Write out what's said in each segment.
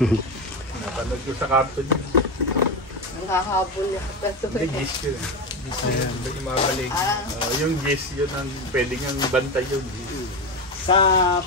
Napanood ko sa cartoon yun. Nanghahabol yung kaso. Hindi, gis yun. Gis na yan. Yung mga balig. Yung gis yun ang pwede nga bantay yung gis. Sa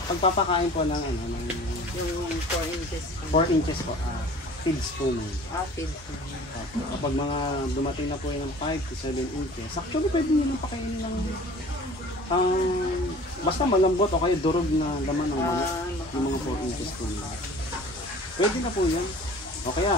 pagpapakain po ng ano, ng Yung 4 inches. 4 inches po, feeds po nun. Feeds. Kapag mga dumating na po yun ng 5 to 7 inches, actually pwede nyo nang pakainin ng basta malambot o kaya durog na laman ng yung mga 4 inches po nila. Pwede na po yan. O kaya,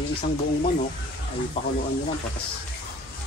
yung isang buong manok ay pakuluan nyo lang po, tapos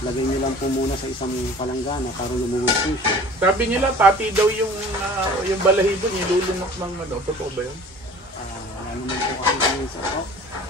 lagay nyo lang po muna sa isang palanggana para lumungod po siya. Sabi nila, pati daw yung balahibo, nilulunok ng ano, totoo ba yun? Wala naman po kasi yung isa.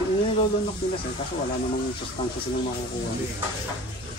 Nilulunok nila sir, kasi wala namang sustansya silang makukuha.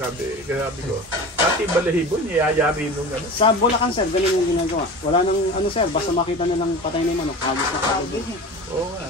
Sabi ko, pati balahibo, niyayari nung ano. Sa Bulacan sir, ganun yung ginagawa. Wala nang ano sir, basta makita nilang patay na yung manok, habos na kagad. Oo nga.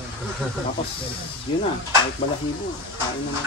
Tapos, yun na, kahit balahibo, kain naman.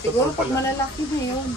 Siguro pag malalaki na yun.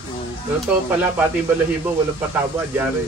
Totoo pala, pati balahibo, walang patawa, diyari.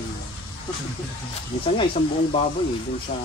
Minsan nga, isang buong baboy dun sa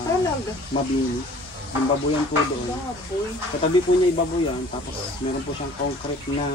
Mabini. Yung baboyan po doon. Katabi po niya yung baboyan, tapos meron po siyang concrete na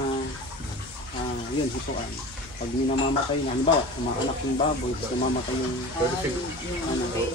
yun, hituan. Pag minamamatay na, halimbawa, kumakanak yung baboy, tapos namamatay yung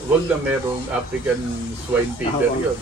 Huwag na merong African swine fever yun.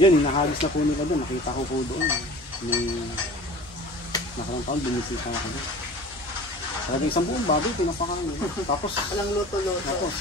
Yun, hinahagis na po nila doon. Nakita ko po doon. May nakarang taon, bumisita ako doon. Talaga isang buong baboy, pinapakain. Tapos, walang luto-luto. Tapos,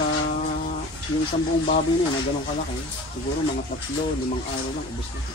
yung isang buong baboy niya na ganun kalaki, siguro mga 3-5 araw lang, ubos na ito.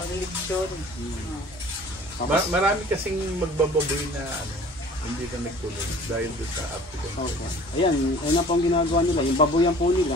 Maglitsyon. Marami kasing magbababoy na hindi na nagtuloy dahil doon sa African. Okay. Ayan, ayun na po ang ginagawa nila. Yung baboyan po nila,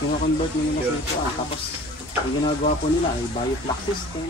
kino-convert nila sa ito. Tapos, ang ginagawa po nila ay bioflux system.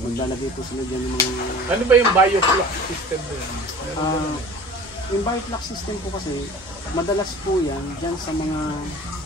Maglalagay po sila dyan ng mga... Ano ba yung bioflux system doon? Yung bioflux system po kasi, madalas po yan dyan sa mga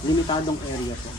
limitadong area po.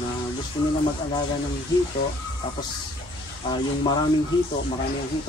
Na gusto nila mag-alaga ng hito, tapos yung maraming hito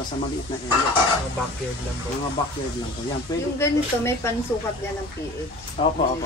sa maliit na area. Mga backyard lang po. Mga backyard lang po. Yan, pwede. Yung ganito, may pansukat yan ng pH. Opo.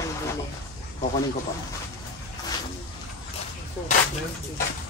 Kukunin ko pa.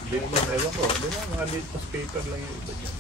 Hindi mo ewan ko. Di ba mga litmus paper lang yung iba dyan.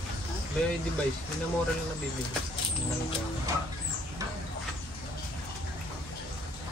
May device, minamura lang na bibili.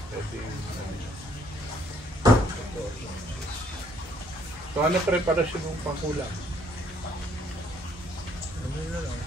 Pwede yung so ano preparasyon ng pangkulang? Ano na lang.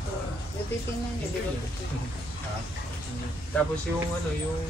Yung titingnan nyo, di ba? Tapos yung yung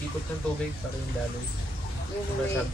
ikot ng tubig para yung daloy.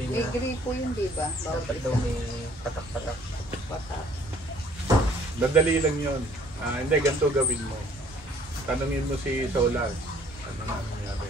May gripo yun, di ba? Dapat daw may patak-patak. Dadali lang yun. Hindi, ganito gawin mo. Tanungin mo si Solar. Ano nga nangyari?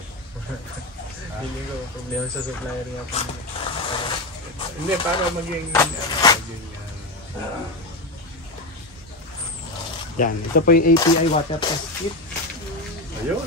Hindi ko, problema sa supplier nga po. Hindi, para maging Yan, ito po yung API water test kit. ayun,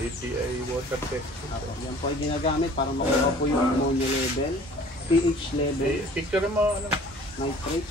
API water test. Yan po yung ginagamit para makuha po yung ammonia level, pH level, Picture mo, nitrate.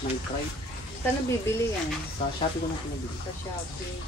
Saan nabibili yan? Sa Shopee ko na pinabili. Sa Shopee.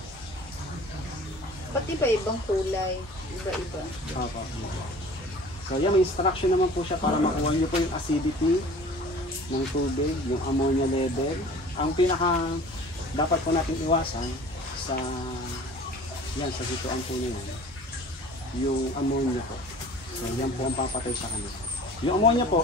Pati ba ibang kulay? Iba-iba. Opo. So yan, may instruction naman po siya para makuha nyo po yung acidity ng tubig, yung ammonia level. Ang pinaka dapat po natin iwasan sa hituan po nyo yung ammonia po. So yan po ang papatay sa kanila. Yung ammonia po,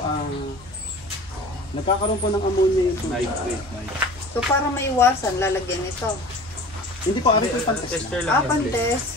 nagkakaroon po ng ammonia yung tubig. nitrate. So para maiwasan, lalagyan ito. Hindi po, ari po yung pantest Tester lang. lang. Pantest.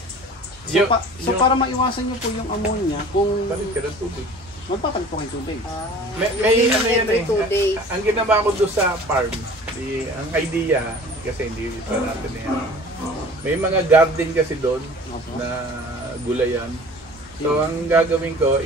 So para maiwasan nyo po yung ammonia, kung Balik ka ng tubig. magpapalit po kayo tubig. May ano yan every 2 days. Ang ginawa ko doon sa farm, ang idea, kasi hindi pa natin yan. May mga garden kasi doon na gulayan. So ang gagawin ko,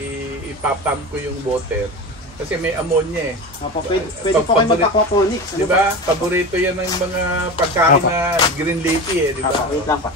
ipapump ko yung water. Kasi may ammonia eh. Opo, pwede po kayo mag-aquaponics. Di ba? Paborito yan ng mga pagkain na green leafy eh, di ba? Wait lang pa.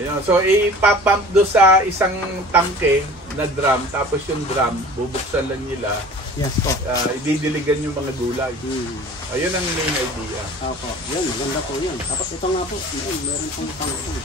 Ayun. So ipapump do sa isang tangke na drum, tapos yung drum, bubuksan lang nila. Yes po. Ididiligan yung mga gulay. Ayun ang main idea. Opo, yun, maganda po yun. Tapos ito nga po, meron pong tangke.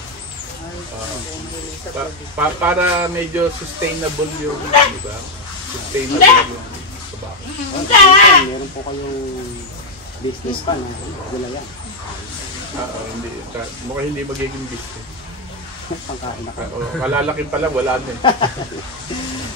Para medyo sustainable yung, di ba? Sustainable yung. tobacco. Meron po kayong business pa na gulayan. Hindi, mukhang hindi magiging business. Pangkain na ka. Kalalaki pala, wala din.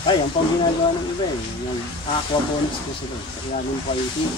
Ay, ang pang ginagawa ng iba eh. Yung aquaponics po sila. Sa ilalim po ay tea.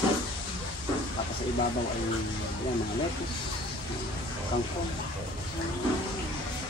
Tapos sa ibabaw ay yan, mga lettuce, kangkong.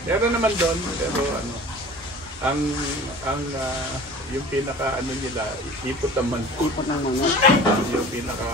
Meron naman doon, pero ano, yung pinaka ano nila, ipot ng manok. Ipot ng manok. Yung pinaka...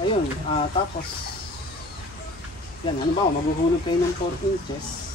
Ayun, tapos yan, halimbawa, maghuhulog kayo ng 4 inches.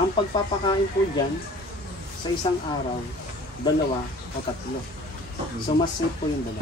Ang pagpapakain po dyan, sa isang araw, 2 o 3. So, mas safe po yung 2.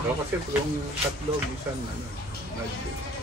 So, kasi kung 3, minsan, ano,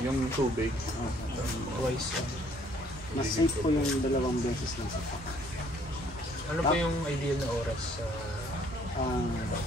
yung tubig. Twice. Mas safe po yung 2 beses lang sa pakain. Ano pa yung ideal na oras?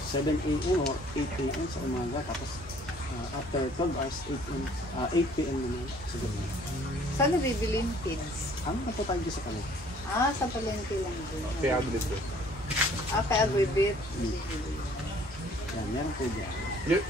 7 a.m. or 8 a.m. sa umaga, tapos after 12 hours, 8 p.m. naman sa gabi. Saan nabibili yung feeds? Ano na po tayo sa kalit? Sa palengke lang din. Kaya agad doon. Kay Agribit. Yan, meron po dyan.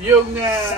Yung...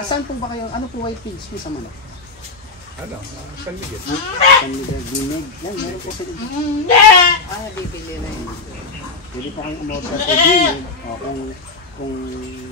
Saan po ba kayo, ano po ay pigs mo sa manok? Ano? San Miguel. San Miguel, Bineg. Yan, meron po sila. Nabibili lang yun. Pwede po kayong umorder kay Bineg. O kung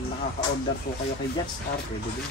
nakaka-order po kayo kay Jetstar, pwede din.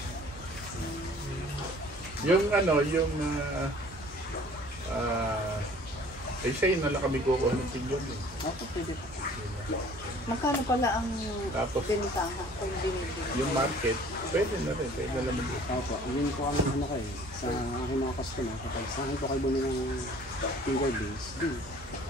Yung ano, yung... ay sa'yo na lang kami kukuha ng tingyon. Opo, pwede po. Magkano pala ang Tapos, bentahan kung binibili? yung market, pwede na rin. Pwede na naman doon. Opo, yun po ang ano kayo. Sa aking mga customer, kapag sa akin po kayo bumili ng finger beans,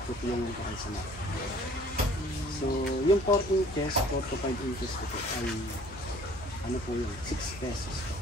tutulungan ko kayo sa market. So, yung 4 inches, 4 to 5 inches ko po ay, ano po yun, 6 pesos po.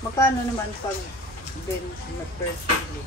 Magkano naman pag per kilo?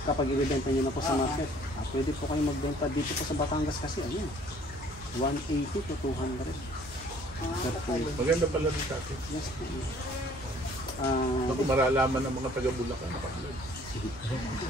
Kapag ibibenta nyo na po sa market, pwede po kayo magbenta dito po sa Batangas kasi, ayun, 180 to 200. Maganda pala rin sa atin. Yes po. Kung maralaman ng mga taga-Bulacan, nakapload.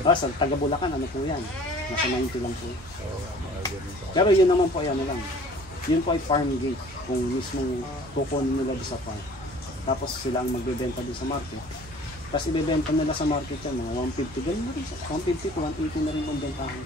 Sa taga Bulacan, ano po yan? Nasa 90 lang po. Oo, mga ganun pa. Pero yun naman po ay ano lang. Yun po ay farm gate. Kung mismong kukunin nila doon sa farm. Tapos sila ang magbebenta din sa market. Tapos ibebenta nila sa market yan, mga 150. Ganun na rin. 150 to 180 na rin ang bentahan.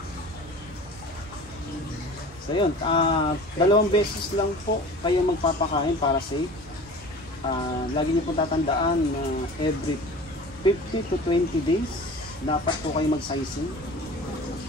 So yun, 2 beses lang po kayo magpapakain para safe. Lagi niyo po tatandaan na every 50 to 20 days, dapat po kayo mag-sizing.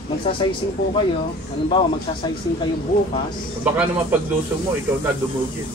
Magsasizing po kayo, halimbawa magsasizing kayo bukas. Baka naman paglusong mo, ikaw na dumugin.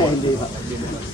Hindi ba?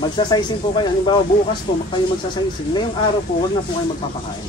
Magsasizing po kayo, halimbawa bukas po kayo magsasizing. Ngayong araw po, wag na po kayo magpapakain.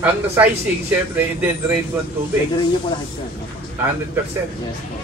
Ang sizing, siyempre, i-dedrain mo ang tubig. Pwede rin niyo po lahat yan. 100%. Yes po.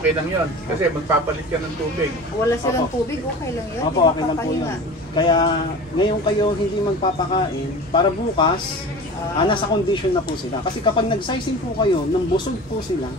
Okay lang yun. Kasi magpapalit ka ng tubig. Wala silang tubig, okay lang yan. Opo, okay lang po yun. Kaya ngayon kayo hindi magpapakain, para bukas, nasa condition na po sila. Kasi kapag nag-sizing po kayo, nang busog po sila,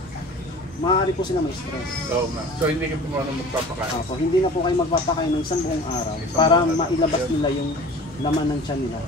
maaari po sila may stress. Oo nga. So hindi ka po magpapakain. Opo, hindi na po kayo magpapakain ng isang buong araw para mailabas nila yung laman ng tiyan nila.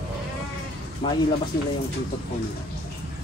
Mailabas nila yung tutot po nila.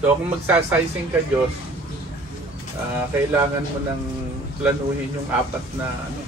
So kung magsasizing ka, Diyos, kailangan mo nang planuhin yung 4 na ano.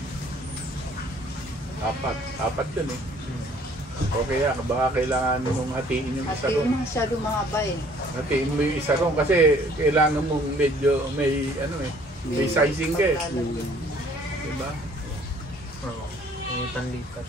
4 yun eh. O kaya baka kailangan mong hatiin yung isa ron. Hatiin masyado mahaba eh. Hatiin mo yung isa ron kasi kailangan mong medyo may ano eh. May sizing ka eh. Diba? Oo. May panlipat.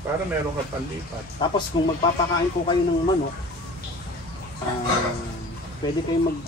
Para meron ka panlipat. Tapos kung magpapakain po kayo ng manok, pwede kayong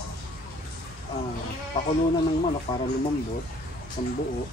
pakulunan ng manok para lumambot, isang buo.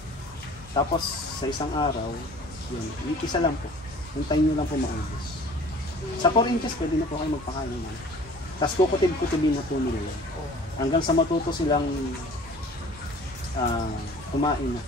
Tapos sa isang araw, yun, isa lang po. Hintayin nyo lang po maubos. Sa 4 inches, pwede na po kayo magpakain ng manok. Tapos kukutib-kutibin na po nila yan. Hanggang sa matuto silang kumain na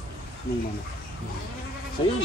ng manok. So yun.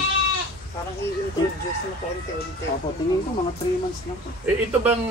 Parang i-introduce mo konti-unti. Opo, tingin ko mga 3 months lang po. Ito bang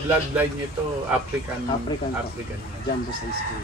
bloodline nito African? African. Jumbo size po.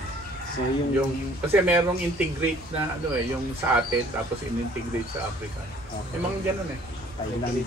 So yung kasi merong integrate na ano eh, yung sa atin tapos in-integrate sa African. Okay. Yung mga ganun eh. Thailand,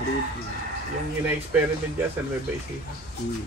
breed. yung ina-experiment dyan sa Nueva Ecija. Hmm.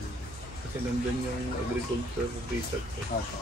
Kasi nandun yung agriculture research. Opo.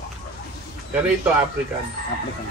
Pero ito, African. African.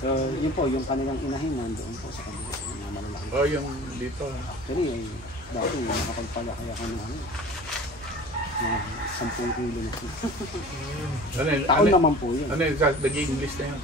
So, yun po, yung kanilang inahin nandoon po sa kabila. Yung malalaki. O yung dito. Pero yun, dati nakapagpalaki ako ng ano, na 10 kilo na. Taon naman po yun. Ano yun? Nag-English na yun.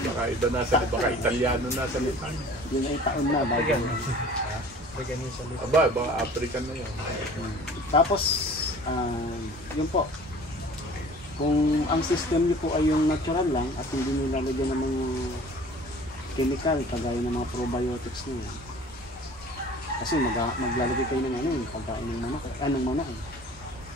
Baka iba nasa, baka Italiano nasa lipan. Yun ay taon na bago. Lagyan niyo sa lip. Aba, baka African na yun. Tapos, yun po, kung ang system niyo po ay yung natural lang at hindi niyo lalagyan ng mga chemical kagaya ng mga probiotics niyo. Kasi maglalagay kayo ng ano, pagkain ng manok, anong manok.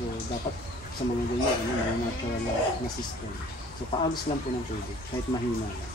So, dapat sa mga ganyan, mga natural na system. So, paagos lang po ng tubig, kahit mahina lang.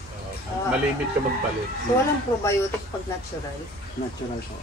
Malimit ka magpalit. So, walang probiotic pag natural. Natural po.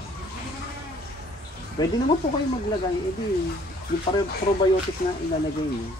Pwede naman po kayo maglagay, edi yung probiotic na ilalagay niyo,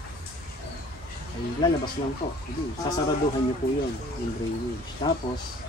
ay lalabas lang po. Edi, sasaraduhan niyo po yun, yung drainage. Tapos,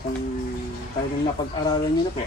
kung talagang napag-aralan niyo na po,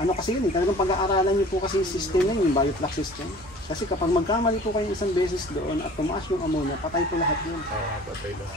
ano kasi yun, talagang pag-aaralan niyo po kasi yung system na yun, yung bioflux system. Kasi kapag magkamali po kayo isang beses doon at tumaas yung ammonia, patay po lahat yun. Oo, patay lang.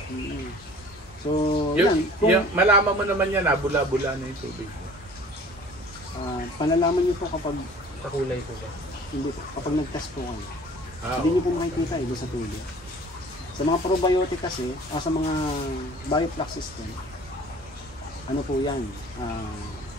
So, Yung, yan. malaman mo naman yan, bula-bula na yung tubig. Panalaman niyo po kapag, Sa kulay po ba? hindi po, kapag nag-test po kayo. Ah, Hindi niyo po makikita doon sa tubig. Sa mga probiotic kasi, sa mga bioflux system, ano po yan,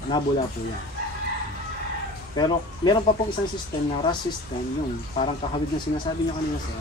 nabula po yan. Pero meron pa pong isang system na RAS system, yung parang kahawig na sinasabi niyo kanina sir,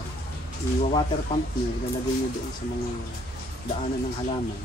i-water pump niyo, ilalagay niyo doon sa mga daanan ng halaman.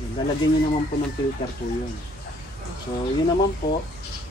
Yun, lalagyan niyo naman po ng filter po yun. So yun naman po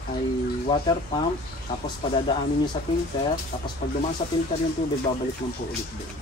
ay water pump, tapos padadaanin niyo sa filter, tapos pag dumaan sa filter yung tubig, babalik lang po ulit doon.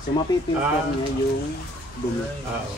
So mapipilter niya yung dumi. oo.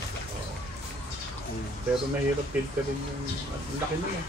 Pero mahirap filterin yung, ang laki na eh.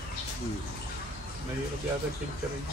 Mahirap yata filterin.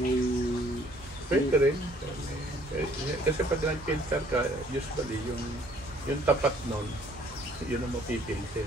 May Pwede rin. Kasi pag nag-filter ka, usually yung tapat nun, yun ang mapipilter.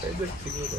Pwede siguro.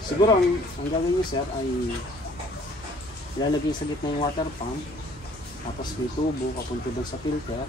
siguro ang gagawin niyo sir ay ilalagay sa gitna yung water pump, tapos may tubo papunta doon sa filter.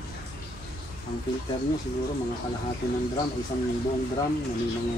Ang filter niyo siguro mga kalahati ng drum, isang buong drum na may mga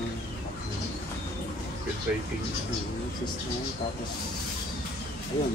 Filtrating. system. Tapos ayun,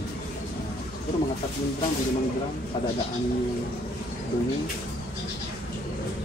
siguro mga 3 drum, 5 drum, padadaanin yung dumi.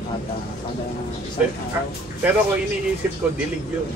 At kada isang araw. Pero kung iniisip ko, dilig yun.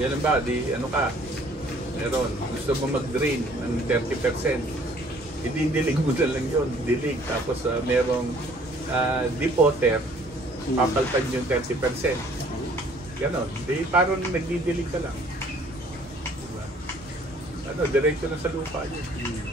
Yan ba, ano ka, meron, gusto mo mag-drain ng 30%. Hindi dilig mo na lang yun, dilig. Tapos merong deep water, papalpan yung 30%. Ganon, di parang nagdidilig ka lang. Diba? Ano, diretso na sa lupa yun.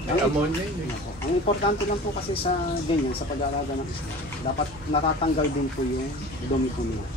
May ammonia yun eh. Ang importante lang po kasi sa ganyan, sa pag-aalaga ng isda, dapat natatanggal din po yung dumi po nila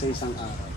sa isang araw.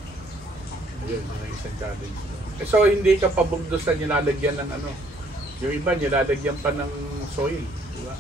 Ayun, yung isang challenge. So, hindi ka pabugdos na nilalagyan ng ano. Yung iba, nilalagyan pa ng soil. Diba?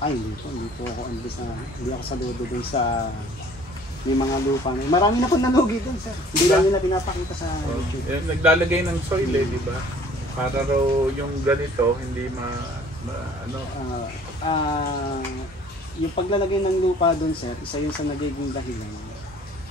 Ay, hindi po ako hindi ako saludo dun sa may mga lupa. Marami na po nalugi dun, sir. Hindi lang nila pinapakita sa YouTube. Naglalagay ng soil eh, di ba? Para raw yung ganito, hindi ano. Yung paglalagay ng lupa dun, sir, isa yun sa nagiging dahilan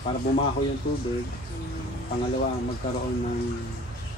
para bumaho yung tubig. Pangalawa, magkaroon ng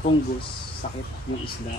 fungus, sakit yung isda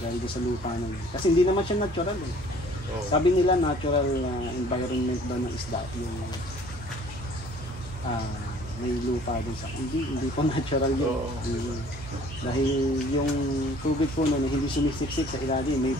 dahil doon sa lupa nun. Kasi hindi naman siya natural eh. Oh. Sabi nila natural environment ba ng isda yung may lupa dun sa hindi po natural yun. Oo. Dahil yung tubig po nun hindi sumisiksik sa ilalim, may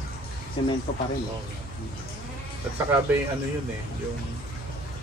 semento pa rin. Oh. At saka ba yung ano yun eh, yung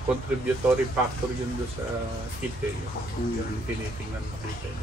contributory factor yun doon sa heat eh, yung tinitingnan mo kita.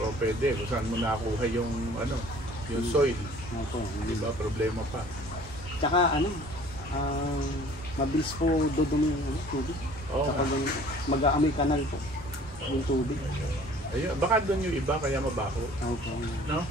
O pwede, kung saan mo nakuha yung ano, yung soil. Di ba, problema pa. Tsaka mabilis po dudumi yung tubig. Oo. Kapag mag-aamoy kanal po yung tubig. Ayun, baka doon yung iba kaya mabaho. Opo. No?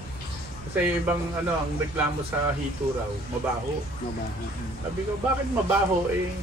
Kasi yung ibang ano, ang reklamo sa hito raw, mabaho. Mabaho. Sabi ko, bakit mabaho? Eh,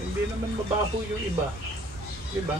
hindi naman mabaho yung iba. Diba?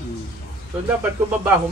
So dapat kung mabaho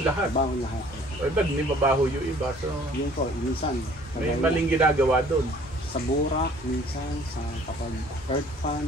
lahat. Baho lahat. O iba, hindi mabaho yung iba. So, Yun po, minsan. may kagaya- maling ginagawa doon. sa burak, minsan sa kapag earth fund,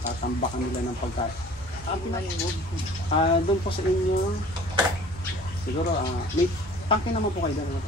tatambakan nila ng pagkain. Malimog. Doon po sa inyo, siguro, may tangke naman po kayo doon.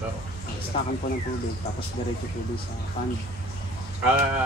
So, Stackan po ng tubig, tapos diretso po doon sa fund.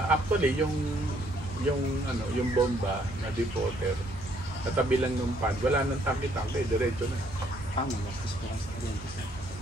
actually, yung bomba na deep water, katabi lang ng pan, wala nang tangke-tangke, diretso na. Magastos po kayo sa kuryente.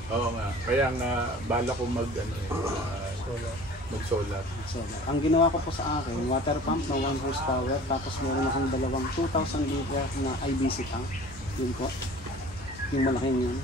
Oo nga, kaya nga bala ko mag-solar. So, ang ginawa ko po sa akin, water pump na 1 horsepower, tapos meron akong dalawang 2,000 liter na IBC tank. Yun po, yung malaking yun.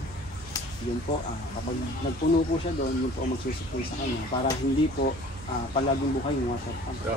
Yun po, kapag nagpuno po siya doon, yun po ang magsusupply sa kanya para hindi po palaging buhay yung water pump. So,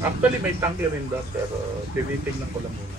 actually, may tangke rin doon, pero tinitignan ko lang muna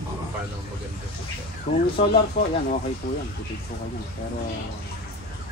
kung paano maganda po siya. Kung solar po, yan, okay po yan. Tipid po kayo. Pero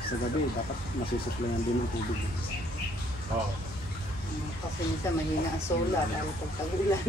sa gabi, dapat masusupplyan din ng tubig. Oo. Kasi minsan mahina ang solar, lalo pag tag-ulan.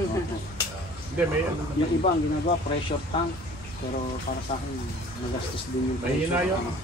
Hindi, may ano naman. Yung iba, ang ginagawa, pressure tank. Pero para sa akin, nagastos din yung Mahina yun. tank.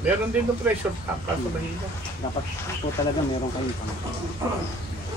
Meron din ng pressure tank, kaso mahina. Dapat po talaga meron kayong tank.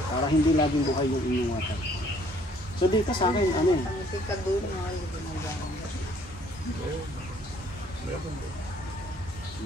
Para hindi laging buhay yung inyong water. So dito sa akin, ano eh, Ang sikadun, mga ginagawa. Meron din.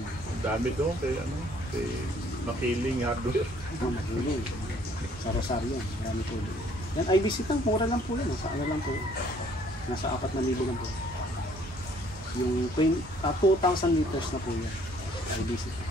Ang dami doon kay Makiling Hardware. mahiling. Sa Rosario, marami po din. Yan, IBC tank, mura lang po yun. Sa ano lang po yun. Nasa 4,000 lang po. Yung 2,000 liters na po yun. IBC tank.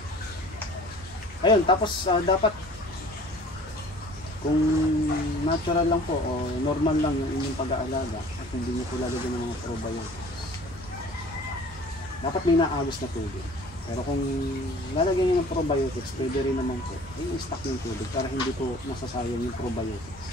Ayun, tapos dapat kung natural lang po o normal lang yung inyong pag-aalaga at hindi nyo po lalagyan ng mga probiotics, dapat may naagos na tubig. Pero kung lalagyan nyo ng probiotics, pwede rin naman po i-stock yung tubig para hindi po masasayang yung probiotics.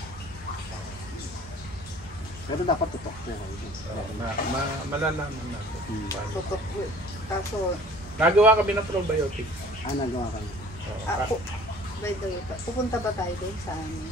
Pero dapat tutok po kayo. Malalaman natin. Paano. Tutok. Kaso, Nagawa kami ng probiotics. Nagawa kayo. ako, by the way, pupunta ba tayo doon sa amin?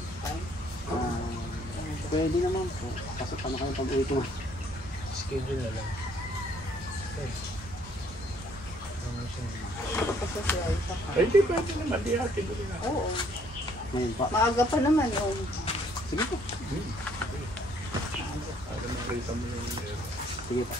Pwede naman po. Kasi paano kayo pag-uwi ko? Schedule na lang. Kasi siya ay saka. Ay, di pwede naman. Di atin ko rin natin. Oo. Ngayon pa. Maaga pa naman yung Sige po. Para makita mo yung... Sige po.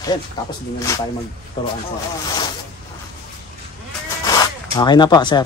Ayan, tapos di na lang tayo magturoan. oo. Okay na po, sir.